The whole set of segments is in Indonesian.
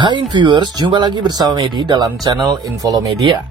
Hai viewers, jumpa lagi bersama Medi dalam channel Infolomedia.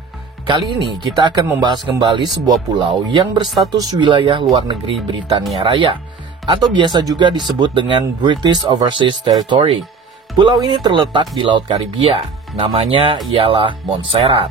Kali ini kita akan membahas kembali sebuah pulau yang berstatus wilayah luar negeri Britania Raya, atau biasa juga disebut dengan British Overseas Territory. Pulau ini terletak di Laut Karibia, namanya ialah Montserrat.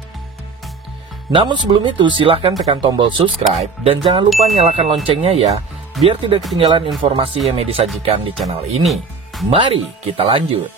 Namun sebelum itu silahkan tekan tombol subscribe dan jangan lupa nyalakan loncengnya ya, biar tidak ketinggalan informasi yang Medi sajikan di channel ini. Mari kita lanjut.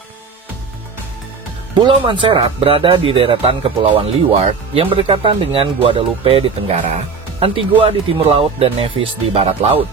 Pulau Montserrat berada di deretan Kepulauan Leeward yang berdekatan dengan Guadeloupe di tenggara, Antigua di timur laut, dan Nevis di barat laut.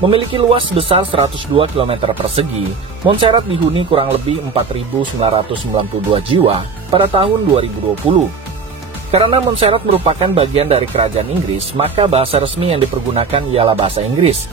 Memiliki luas sebesar 102 km persegi, Montserrat dihuni kurang lebih 4.992 jiwa pada tahun 2020. Karena Montserrat merupakan bagian dari kerajaan Inggris, maka bahasa resmi yang dipergunakan ialah bahasa Inggris.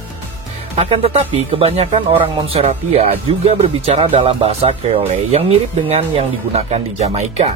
Akan tetapi, kebanyakan orang Montserratia juga berbicara dalam bahasa Creole yang mirip dengan yang digunakan di Jamaika.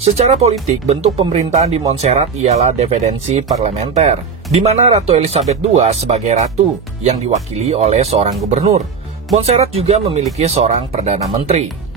Secara politik, bentuk pemerintahan di Montserrat ialah dependensi parlementer, di mana Ratu Elizabeth II sebagai ratu yang diwakili oleh seorang gubernur. Montserrat juga memiliki seorang perdana menteri.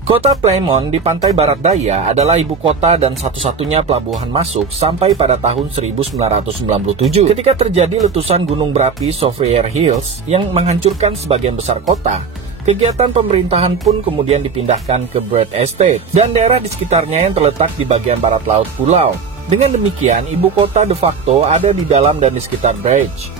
Kota Plymouth di pantai barat daya adalah ibu kota dan satu-satunya pelabuhan masuk sampai pada tahun 1997 ketika terjadi letusan gunung berapi Soufriere Hills yang menghancurkan sebagian besar kota. Kegiatan pemerintahan pun kemudian dipindahkan ke Brede Estate dan daerah di sekitarnya yang terletak di bagian barat laut pulau. Dengan demikian, ibu kota de facto ada di dalam dan di sekitar Brede.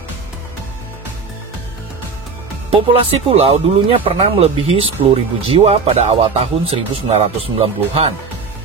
Populasi pulau dulunya pernah melebihi 10.000 jiwa pada awal tahun 1990-an.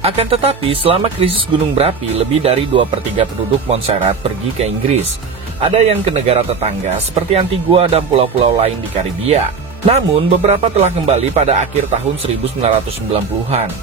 Akan tetapi, selama krisis gunung berapi, lebih dari 2/3 penduduk Montserrat pergi ke Inggris. Ada yang ke negara tetangga seperti Antigua dan pulau-pulau lain di Karibia. Namun, beberapa telah kembali pada akhir tahun 1990-an.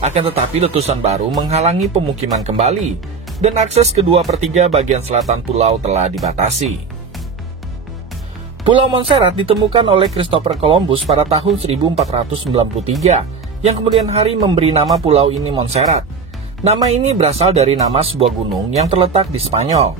Akan tetapi, letusan baru menghalangi pemukiman kembali, dan akses ke 2/3 bagian selatan pulau telah dibatasi. Pulau Montserrat ditemukan oleh Christopher Columbus pada tahun 1493, yang kemudian hari memberi nama pulau ini Montserrat. Nama ini berasal dari nama sebuah gunung yang terletak di Spanyol.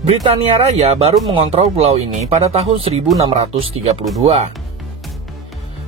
Britania Raya baru mengontrol pulau ini pada tahun 1632.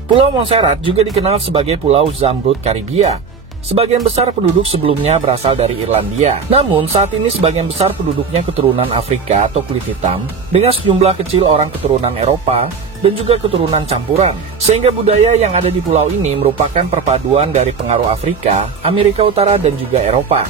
Pulau Montserrat juga dikenal sebagai Pulau Zamrud Karibia. Sebagian besar penduduk sebelumnya berasal dari Irlandia. Namun, saat ini sebagian besar penduduknya keturunan Afrika atau kulit hitam, dengan sejumlah kecil orang keturunan Eropa, dan juga keturunan campuran. Sehingga budaya yang ada di pulau ini merupakan perpaduan dari pengaruh Afrika, Amerika Utara, dan juga Eropa.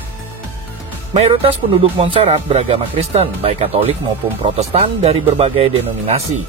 Mayoritas penduduk Montserrat beragama Kristen, baik Katolik maupun Protestan dari berbagai denominasi.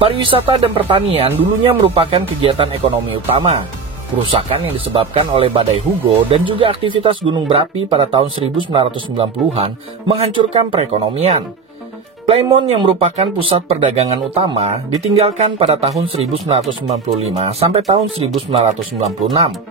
Pariwisata dan pertanian dulunya merupakan kegiatan ekonomi utama. Kerusakan yang disebabkan oleh badai Hugo dan juga aktivitas gunung berapi pada tahun 1990-an menghancurkan perekonomian. Plymouth yang merupakan pusat perdagangan utama ditinggalkan pada tahun 1995 sampai tahun 1996.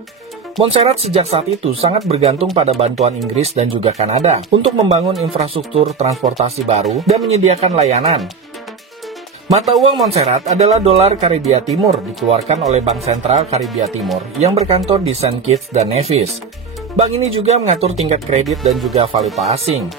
Montserrat sejak saat itu sangat bergantung pada bantuan Inggris dan juga Kanada untuk membangun infrastruktur transportasi baru dan menyediakan layanan. Mata uang Montserrat adalah dolar Karibia Timur, dikeluarkan oleh Bank Sentral Karibia Timur yang berkantor di St. Kitts dan Nevis. Bank ini juga mengatur tingkat kredit dan juga valuta asing.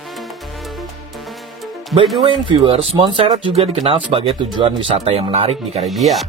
By the way, viewers, Montserrat juga dikenal sebagai tujuan wisata yang menarik di Karibia.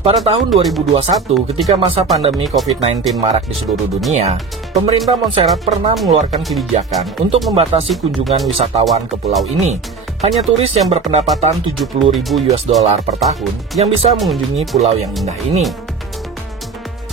Pada tahun 2021, ketika masa pandemi COVID-19 marak di seluruh dunia, pemerintah Montserrat pernah mengeluarkan kebijakan untuk membatasi kunjungan wisatawan ke pulau ini. Hanya turis yang berpendapatan $70.000 per tahun yang bisa mengunjungi pulau yang indah ini.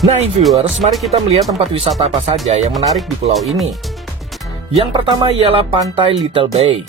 Nah, viewers, mari kita melihat tempat wisata apa saja yang menarik di pulau ini. Yang pertama ialah Pantai Little Bay.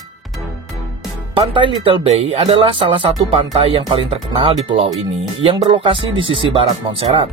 Pantai Little Bay adalah salah satu pantai yang paling terkenal di pulau ini yang berlokasi di sisi barat Montserrat.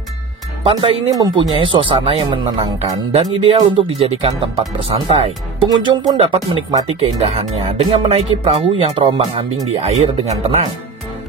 Pantai ini mempunyai suasana yang menenangkan dan ideal untuk dijadikan tempat bersantai. Pengunjung pun dapat menikmati keindahannya dengan menaiki perahu yang terombang-ambing di air dengan tenang.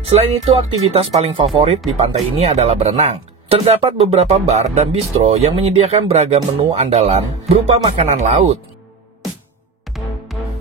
Selain itu, aktivitas paling favorit di pantai ini adalah berenang. Terdapat beberapa bar dan bistro yang menyediakan beragam menu andalan berupa makanan laut.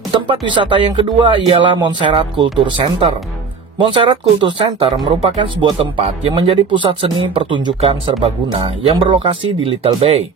Tempat wisata yang kedua ialah Montserrat Culture Center. Montserrat Culture Center merupakan sebuah tempat yang menjadi pusat seni pertunjukan serbaguna yang berlokasi di Little Bay.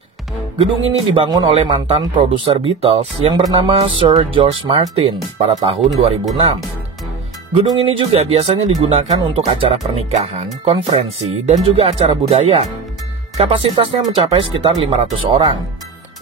Gedung ini dibangun oleh mantan produser Beatles yang bernama Sir George Martin pada tahun 2006. Gedung ini juga biasanya digunakan untuk acara pernikahan, konferensi, dan juga acara budaya. Kapasitasnya mencapai sekitar 500 orang.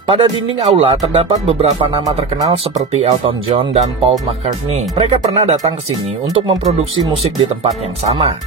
Pada dinding aula terdapat beberapa nama terkenal seperti Elton John dan Paul McCartney. Mereka pernah datang ke sini untuk memproduksi musik di tempat yang sama.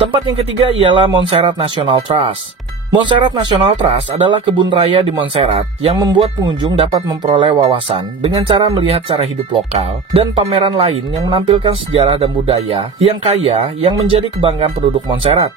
Tempat yang ketiga ialah Montserrat National Trust. Montserrat National Trust adalah kebun raya di Montserrat yang membuat pengunjung dapat memperoleh wawasan dengan cara melihat cara hidup lokal dan pameran lain yang menampilkan sejarah dan budaya yang kaya yang menjadi kebanggaan penduduk Montserrat.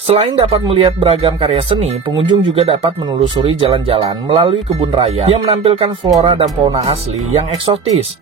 Selain dapat melihat beragam karya seni, pengunjung juga dapat menelusuri jalan-jalan melalui kebun raya yang menampilkan flora dan fauna asli yang eksotis.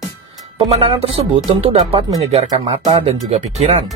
Pemandangan tersebut tentu dapat menyegarkan mata dan juga pikiran.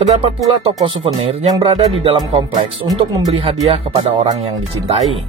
Terdapat pula toko souvenir yang berada di dalam kompleks untuk membeli hadiah kepada orang yang dicintai.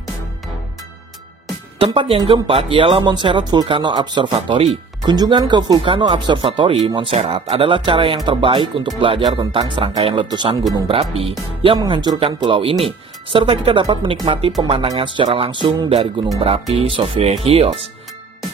Tempat yang keempat ialah Montserrat Volcano Observatory. Kunjungan ke Volcano Observatory Montserrat adalah cara yang terbaik untuk belajar tentang serangkaian letusan gunung berapi yang menghancurkan pulau ini, serta kita dapat menikmati pemandangan secara langsung dari gunung berapi Sophia Hills.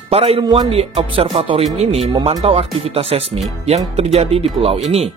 Para ilmuwan di observatorium ini memantau aktivitas seismik yang terjadi di pulau ini.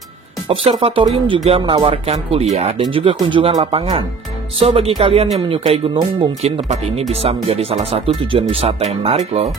Observatorium juga menawarkan kuliah dan juga kunjungan lapangan. So, bagi kalian yang menyukai gunung, mungkin tempat ini bisa menjadi salah satu tujuan wisata yang menarik loh.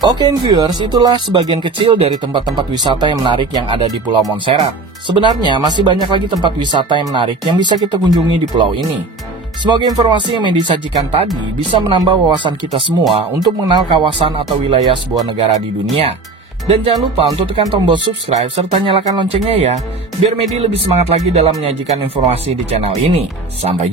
Oke viewers, itulah sebagian kecil dari tempat-tempat wisata yang menarik yang ada di Pulau Montserrat. Sebenarnya masih banyak lagi tempat wisata yang menarik yang bisa kita kunjungi di pulau ini. Semoga informasi yang disajikan tadi bisa menambah wawasan kita semua untuk mengenal kawasan atau wilayah sebuah negara di dunia. Dan jangan lupa untuk tekan tombol subscribe serta nyalakan loncengnya ya, biar Medi lebih semangat lagi dalam menyajikan informasi di channel ini. Sampai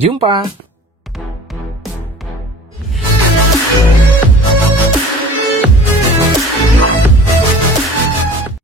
jumpa!